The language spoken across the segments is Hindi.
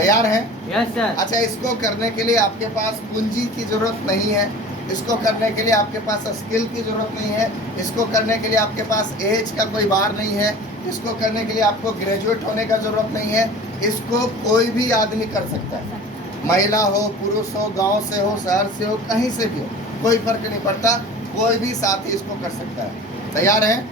तैयार हैं? Yes sir. अच्छा, इसको करने के लिए आपके पास पूंजी की जरूरत नहीं है, इसको करने के लिए आपके पास स्किल की जरूरत नहीं है, इसको करने के लिए आपके पास एज का कोई बार नहीं है, इसको करने के लिए आपको ग्रेजुएट होने का जरूरत नहीं है। इसको कोई भी आदमी कर सकता है, महिला हो, पुरुष हो, गांव से हो, शहर से हो, कहीं से भी हो, कोई फर्क नहीं पड़ता, कोई भी साथी इसको कर सकता है। तैयार हैं?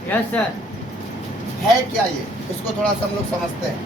Yes sir. है क्या ये, इसको थोड़ा सा हम लोग समझते हैं,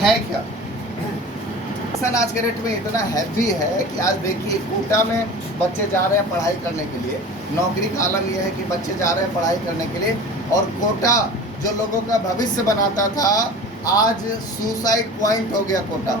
है क्या? आज के डेट में इतना हैवी है कि आज देखिए कोटा में बच्चे जा रहे हैं पढ़ाई करने के लिए, नौकरी का आलम यह है कि बच्चे जा रहे हैं पढ़ाई करने के लिए, और कोटा जो लोगों का भविष्य बनाता था आज सुसाइड पॉइंट हो गया कोटा।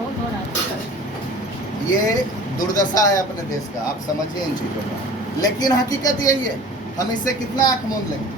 ये दुर्दशा है अपने देश का, आप समझिए इन चीज़ों का, लेकिन हकीकत यही है। हम इससे कितना आंख मूंद लेंगे?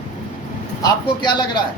आपको क्या लग रहा है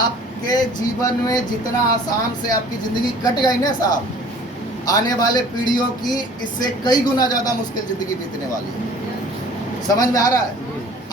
आपके जीवन में जितना आसान से आपकी ज़िंदगी कट गई ना साहब, आने वाले पीढ़ियों की इससे कई गुना ज़्यादा मुश्किल ज़िंदगी बीतने वाली है। समझ में आ रहा है?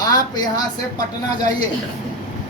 आप यहाँ से पटना जाइए,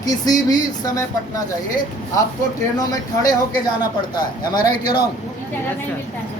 किसी भी समय पटना जाइए, आपको ट्रेनों में खड़े होके जाना पड़ता है। एम आई राइट या रॉन्ग?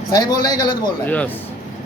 सही बोल रहे हैं गलत बोल रहे हैं?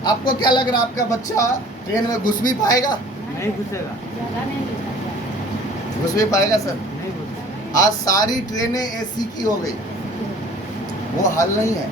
आपको क्या लग रहा है आपका बच्चा ट्रेन में घुस भी पाएगा? नहीं घुसेगा। घुस भी पाएगा सर? नहीं घुसेगा। आज सारी ट्रेनें एसी की हो गई, वो हल नहीं है।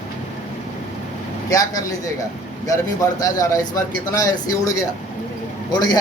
क्या कर लीजिएगा, गर्मी बढ़ता जा रहा है। इस बार कितना एसी उड़ गया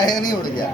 या नहीं उड़ गया?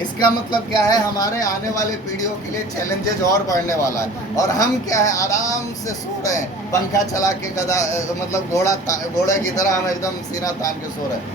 इसका मतलब क्या है, हमारे आने वाले पीढ़ियों के लिए चैलेंजेस और बढ़ने वाला है, और हम क्या है आराम से सो रहे हैं, पंखा चला के गधा मतलब घोड़े की तरह हम एकदम सीना तान के सो रहे हैं।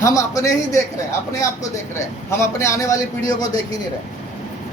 हम अपने ही देख रहे हैं, अपने आप को देख रहे हैं, हम अपने आने वाली पीढ़ियों को देख ही नहीं रहे।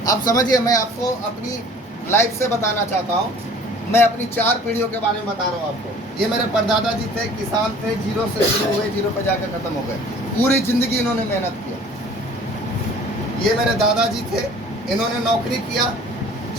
आप समझिए, मैं आपको अपनी लाइफ से बताना चाहता हूँ, मैं अपनी 4 पीढ़ियों के बारे में बता रहा हूँ आपको। ये मेरे परदादा जी थे, किसान थे, जीरो से शुरू हुए, जीरो पे जाकर ख़त्म हो गए, पूरी ज़िंदगी इन्होंने मेहनत किया। ये मेरे दादाजी थे, इन्होंने नौकरी किया,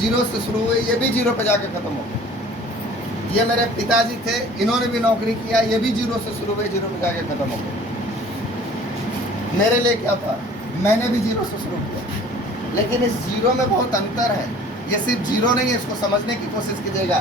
जीरो से शुरू हुए, ये भी जीरो पे जाकर ख़त्म हो गए। ये मेरे पिताजी थे, इन्होंने भी नौकरी किया, ये भी जीरो से शुरू हुए, जीरो पे जाकर ख़त्म हो गए। मेरे लिए क्या था, मैंने भी जीरो से शुरू किया, लेकिन इस जीरो में बहुत अंतर है। ये सिर्फ जीरो नहीं है, इसको समझने की कोशिश कीजिएगा।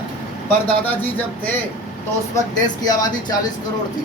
परदादा जी जब थे तो उस वक्त देश की आबादी 40 करोड़ थी,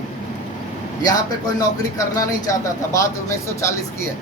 यहाँ पे कोई नौकरी करना नहीं चाहता था, बात 1940 की है।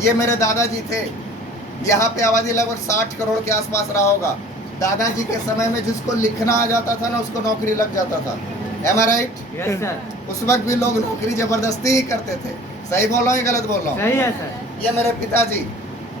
ये मेरे दादाजी थे, यहाँ पे आबादी लगभग 60 करोड़ के आसपास रहा होगा। दादाजी के समय में जिसको लिखना आ जाता था ना, उसको नौकरी लग जाता था। एम आई राइट? Yes sir. उस वक्त भी लोग नौकरी जबरदस्ती ही करते थे। सही बोल रहा हूँ गलत बोल रहा हूँ? सही है सर। ये मेरे पिताजी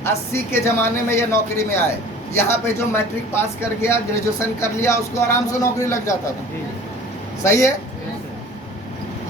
80 के ज़माने में ये नौकरी में आए, यहाँ पे जो मैट्रिक पास कर गया, ग्रेजुएशन कर लिया, उसको आराम से नौकरी लग जाता था। सही है?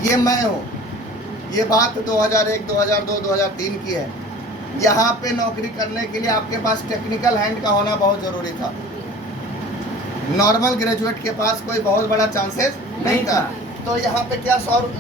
ये मैं हूँ, ये बात 2001, 2002, 2003 की है। यहाँ पे नौकरी करने के लिए आपके पास टेक्निकल हैंड का होना बहुत ज़रूरी था। नॉर्मल ग्रेजुएट के पास कोई बहुत बड़ा चांसेस नहीं था। तो यहाँ पे क्या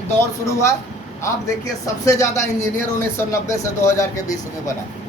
दौर शुरू हुआ, आप देखिए सबसे ज़्यादा इंजीनियर 1990 से 2000 के बीच में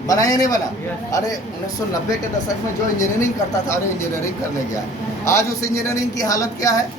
बना या नहीं बना? अरे 1990 के दशक में जो इंजीनियरिंग करता था, अरे इंजीनियरिंग करने गया, आज उस इंजीनियरिंग की हालत क्या है?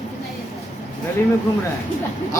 गली में घूम रहा है।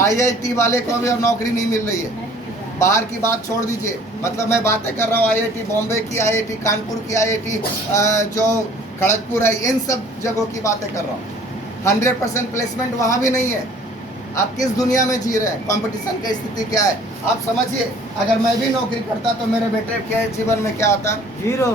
IIT वाले को भी अब नौकरी नहीं मिल रही है। बाहर की बात छोड़ दीजिए, मतलब मैं बातें कर रहा हूँ IIT बॉम्बे की, IIT कानपुर की, IIT जो खड़गपुर है, इन सब जगहों की बातें कर रहा हूँ। 100% प्लेसमेंट वहाँ भी नहीं है। आप किस दुनिया में जी रहे हैं? कंपटीशन की स्थिति क्या है आप समझिए। अगर मैं भी नौकरी करता तो मेरे बेटे के जीवन में क्या आता? जीरो।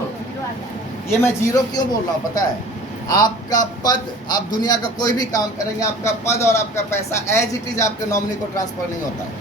ये मैं जीरो क्यों बोल रहा हूँ पता है? आपका पद, आप दुनिया का कोई भी काम करेंगे, आपका पद और आपका पैसा एज इट इज आपके नॉमिनी को ट्रांसफर नहीं होता है।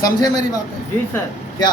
समझे मेरी बात है? जी सर। क्या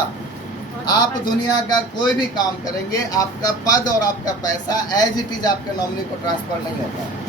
आप दुनिया का कोई भी काम करेंगे, आपका पद और आपका पैसा एज इट इज आपके नॉमिनी को ट्रांसफर नहीं होता है।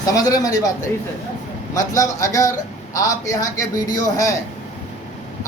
समझ रहे मेरी बात है? मतलब अगर आप यहाँ के वीडियो हैं,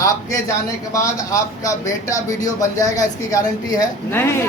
आपके जाने के बाद आपका बेटा वीडियो बन जाएगा, इसकी गारंटी है? नहीं।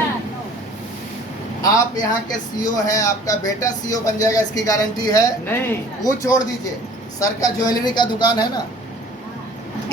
आप यहाँ के CEO हैं, आपका बेटा CEO बन जाएगा, इसकी गारंटी है? नहीं। वो छोड़ दीजिए, सर का ज्वेलरी का दुकान है ना,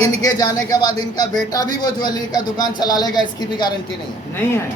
इनके जाने के बाद इनका बेटा भी वो ज्वेलरी का दुकान चला लेगा, इसकी भी गारंटी नहीं है। नहीं है,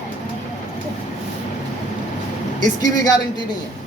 इसकी भी गारंटी नहीं है।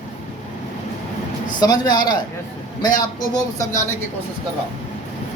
समझ में आ रहा है? मैं आपको वो समझाने की कोशिश कर रहा हूँ।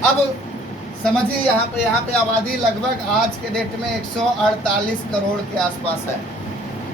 अब समझिए, यहाँ पे आबादी लगभग आज के डेट में 148 करोड़ के आसपास है।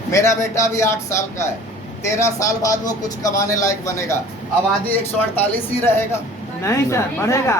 मेरा बेटा भी 8 साल का है, 13 साल बाद वो कुछ कमाने लायक बनेगा। आबादी 148 ही रहेगा। नहीं सर, बढ़ेगा।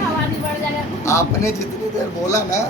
आबादी बढ़ जाएगा। आपने जितनी देर बोला ना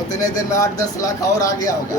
उतने देर में 8-10 लाख और आ गया होगा।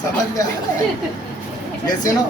समझ में आ रहा है? ये सुनो,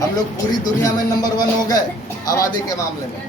हम लोग पूरी दुनिया में नंबर 1 हो गए आबादी के मामले में,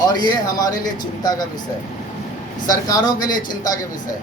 और ये हमारे लिए चिंता का विषय है, सरकारों के लिए चिंता के विषय है।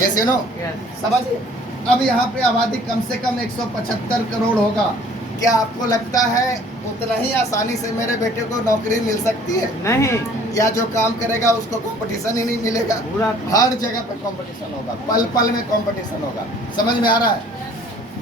ये सुनो, यस। समझिए, अब यहाँ पे आबादी कम से कम 175 करोड़ होगा। क्या आपको लगता है उतना ही आसानी से मेरे बेटे को नौकरी मिल सकती है? नहीं, या जो काम करेगा उसको कंपटीशन ही नहीं मिलेगा? पूरा हर जगह पे कंपटीशन होगा, पल पल में कंपटीशन होगा। समझ में आ रहा है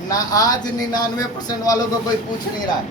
ना? आज 99% वालों को कोई पूछ नहीं रहा है।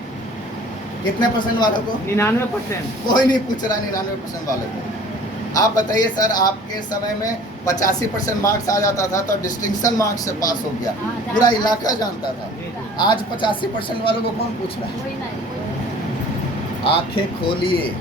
कितने परसेंट वालों को? 99%। कोई नहीं पूछ रहा 99% वालों को। आप बताइए सर, आपके समय में 85% मार्क्स आ जाता था तो डिस्टिंक्शन मार्क्स से पास हो गया, पूरा इलाका जानता था। आज 85% वालों को कौन पूछ रहा है? कोई नहीं। आंखें खोलिए।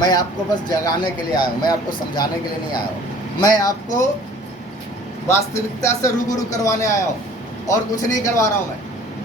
मैं आपको बस जगाने के लिए आया हूँ, मैं आपको समझाने के लिए नहीं आया हूँ। मैं आपको वास्तविकता से रूबरू करवाने आया हूँ और कुछ नहीं करवा रहा हूँ मैं।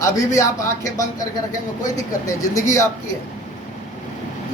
अभी भी आप आंखें बंद करके रखेंगे, कोई दिक्कत नहीं, जिंदगी आपकी है।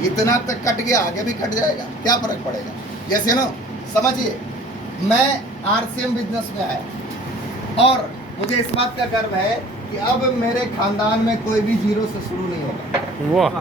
इतना तक कट गया, आगे भी कट जाएगा, क्या फर्क पड़ेगा? जैसे ना, समझिए, मैं RCM बिजनेस में आया और मुझे इस बात का गर्व है कि अब मेरे खानदान में कोई भी जीरो से शुरू नहीं होगा। वाह,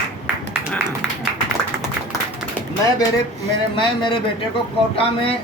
मैं मेरे बेटे को कोटा में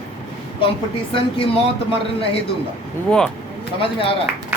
कंपटीशन की मौत मरने नहीं दूंगा। वाह, समझ में आ रहा है?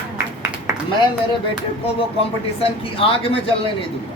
मैं मेरे बेटे को वो कंपटीशन की आग में जलने नहीं दूंगा।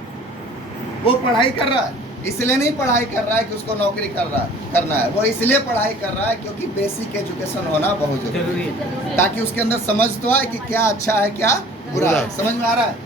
वो पढ़ाई कर रहा है, इसलिए नहीं पढ़ाई कर रहा है कि उसको नौकरी करना है। वो इसलिए पढ़ाई कर रहा है क्योंकि बेसिक एजुकेशन होना बहुत जरूरी जरूरी है, है। ताकि उसके अंदर समझ तो आए कि क्या अच्छा है क्या बुरा है। समझ में आ रहा है?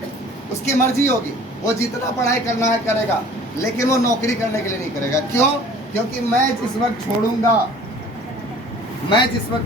उसकी मर्जी होगी, वो जितना पढ़ाई करना है करेगा, लेकिन वो नौकरी करने के लिए नहीं करेगा। क्यों? क्योंकि मैं जिस वक्त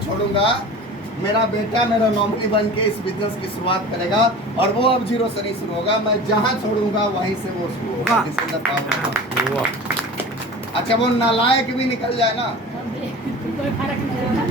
छोड़ूंगा मेरा बेटा मेरा नॉमिनी बन के इस बिजनेस की शुरुआत करेगा, और वो अब जीरो से नहीं शुरू होगा। मैं जहां छोड़ूंगा वहीं से वो शुरू होगा। वाह। This is the power. वाह, अच्छा, वो नालायक भी निकल जाए ना कोई फर्क नहीं होगा।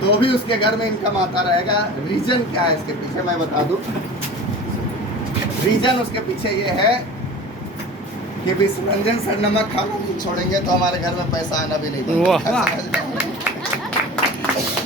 तो भी उसके घर में इनकम आता रहेगा। रीजन क्या है इसके पीछे मैं बता दूं। रीजन उसके पीछे ये है कि विश्वरंजन सर नमक खाना नहीं छोड़ेंगे तो हमारे घर में पैसा आना भी नहीं बंद।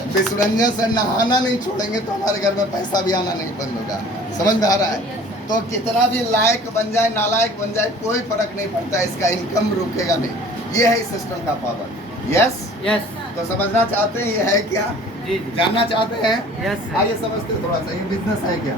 विश्वरंजन सर नहाना नहीं छोड़ेंगे तो हमारे घर में पैसा भी आना नहीं बंद होगा। समझ में आ रहा है? तो कितना भी लायक बन जाए नालायक बन जाए कोई फर्क नहीं पड़ता, इसका इनकम रुकेगा नहीं। ये है इस सिस्टम का पावर। Yes, yes. तो समझना चाहते हैं ये है क्या? जी जी। जानना चाहते हैं? Yes sir. आइए समझते हैं थोड़ा सा, ये बिजनेस है क्या?